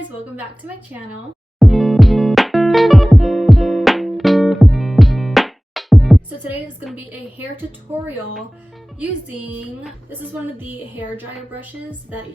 guys, welcome back to my channel. So today is going to be a hair tutorial using, this is one of the hair dryer brushes that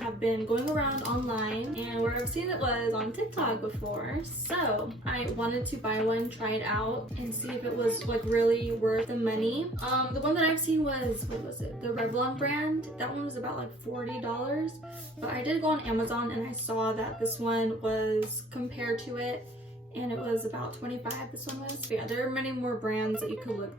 have been going around online, and where I've seen it was on TikTok before. So I wanted to buy one, try it out, and see if it was like really worth the money. The one that I've seen was, what was it? The Revlon brand. That one was about like $40, but I did go on Amazon and I saw that this one was compared to it, and it was about $25. This one was. But yeah, there are many more brands that you could look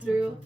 through,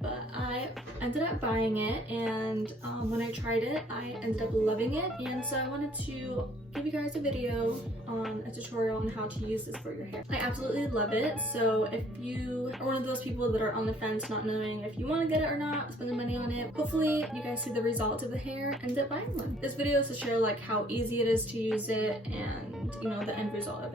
but I ended up buying it, and when I tried it, I ended up loving it, and so I wanted to give you guys a video on a tutorial on how to use this for your hair. I absolutely love it, so if you are one of those people that are on the fence not knowing if you want to get it or not, spend the money on it, hopefully you guys see the results of the hair and end up buying one. This video is to share like how easy it is to use it and, you know, the end result of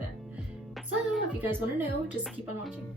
it. So if you guys want to know, just keep on watching.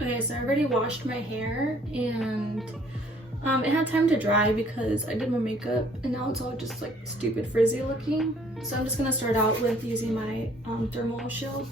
Okay, so I already washed my hair, and it had time to dry because I did my makeup and now it's all just like stupid frizzy looking. So I'm just gonna start out with using my thermal shield,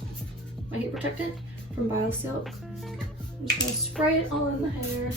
my heat protectant from BioSilk. I'm just gonna spray it all in the hair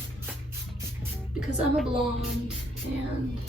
because I'm a blonde and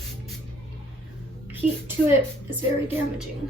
heat to it is very damaging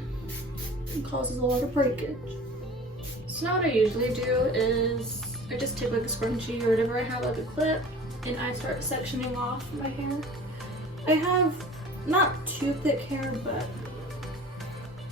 and causes a lot of breakage. So now what I usually do is I just take like a scrunchie or whatever I have, like a clip, and I start sectioning off my hair. I have not too thick hair, but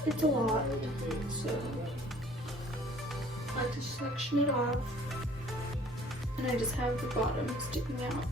it's a lot, so I like to section it off, and I just have the bottom sticking out.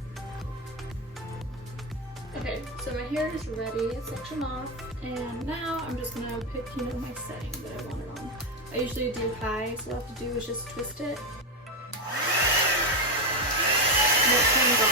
Okay, so my hair is ready, section off, and now I'm just gonna pick, you know, my setting that I want it on. I usually do high, so all I have to do is just twist it. And it turns on.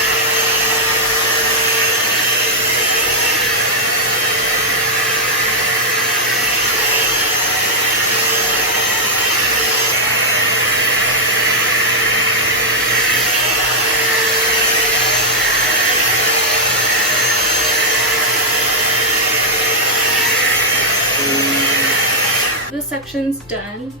This section's done.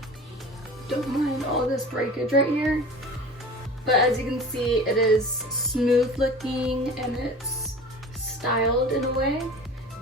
Don't mind all this breakage right here, but as you can see, it is smooth looking and it's styled in a way,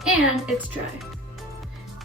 and it's dry.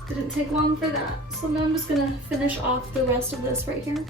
Didn't take long for that. So now I'm just gonna finish off the rest of this right here.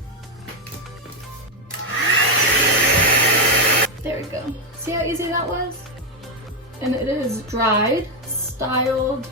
There we go. See how easy that was? And it is dried, styled,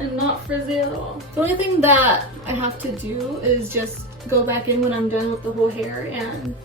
and not frizzy at all. The only thing that I have to do is just go back in when I'm done with the whole hair and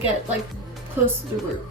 get like close to the root.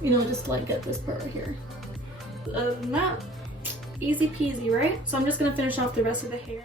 You know, just like get this part right here. Other than that, easy peasy, right? So I'm just gonna finish off the rest of the hair.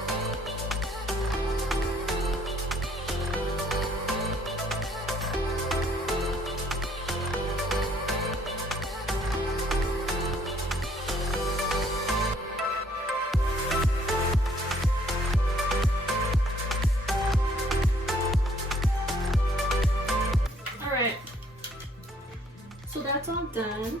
So that's all done,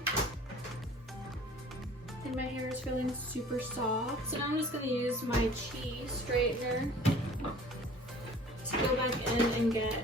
and my hair is feeling super soft. So now I'm just gonna use my Chi straightener to go back in and get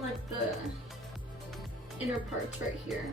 like the inner parts right here.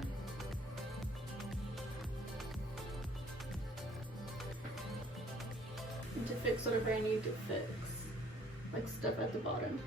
And to fix whatever I need to fix. like stuff at the bottom.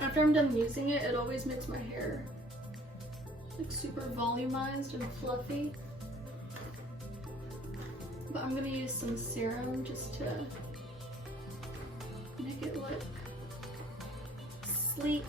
After I'm done using it, it always makes my hair like super volumized and fluffy. But I'm gonna use some serum just to make it look sleek,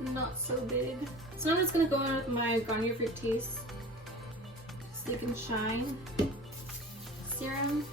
not so big. So I'm just gonna go in with my Garnier Fructis Sleek and Shine serum.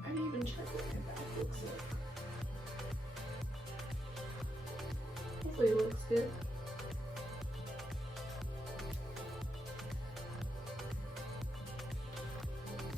I didn't even check what my back looks like. Hopefully it looks good.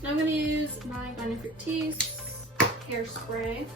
Now I'm going to use my Garnier Fructis hairspray.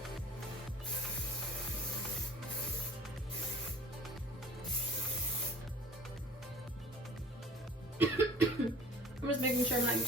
I'm just making sure I'm not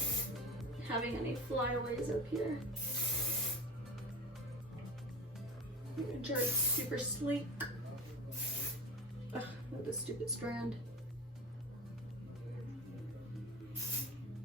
having any flyaways up here. Make sure it's super sleek. Ugh, look at this stupid strand.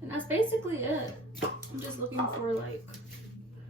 And that's basically it. I'm just looking for like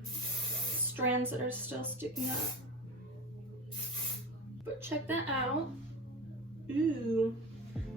strands that are still sticking up. But check that out. Ooh,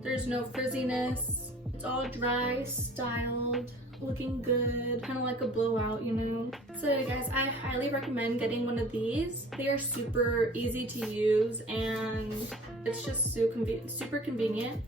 there's no frizziness. It's all dry, styled, looking good, kind of like a blowout, you know. So yeah, guys, I highly recommend getting one of these. They are super easy to use and it's just super convenient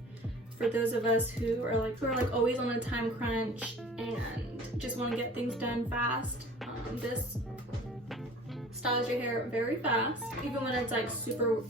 for those of us who are like always on a time crunch and just want to get things done fast. This styles your hair very fast. Even when it's like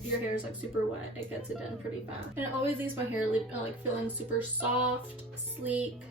your hair is like super wet, it gets it done pretty fast. And it always leaves my hair like feeling super soft, sleek,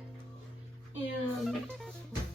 and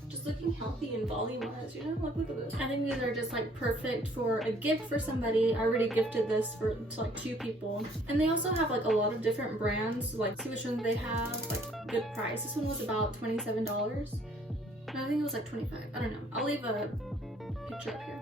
just looking healthy and volumized, you know? Like, look at this. I think these are just like perfect for a gift for somebody. I already gifted this to like 2 people. And they also have like a lot of different brands. Like, see which ones they have, like good price. This one was about $27. No, I think it was like 25. I don't know. I'll leave a picture up here.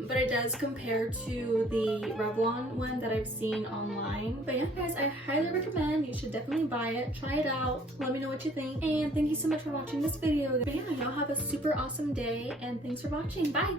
But it does compare to the Revlon one that I've seen online. But yeah, guys, I highly recommend. You should definitely buy it. Try it out. Let me know what you think. And thank you so much for watching this video. But yeah, y'all have a super awesome day. And thanks for watching. Bye!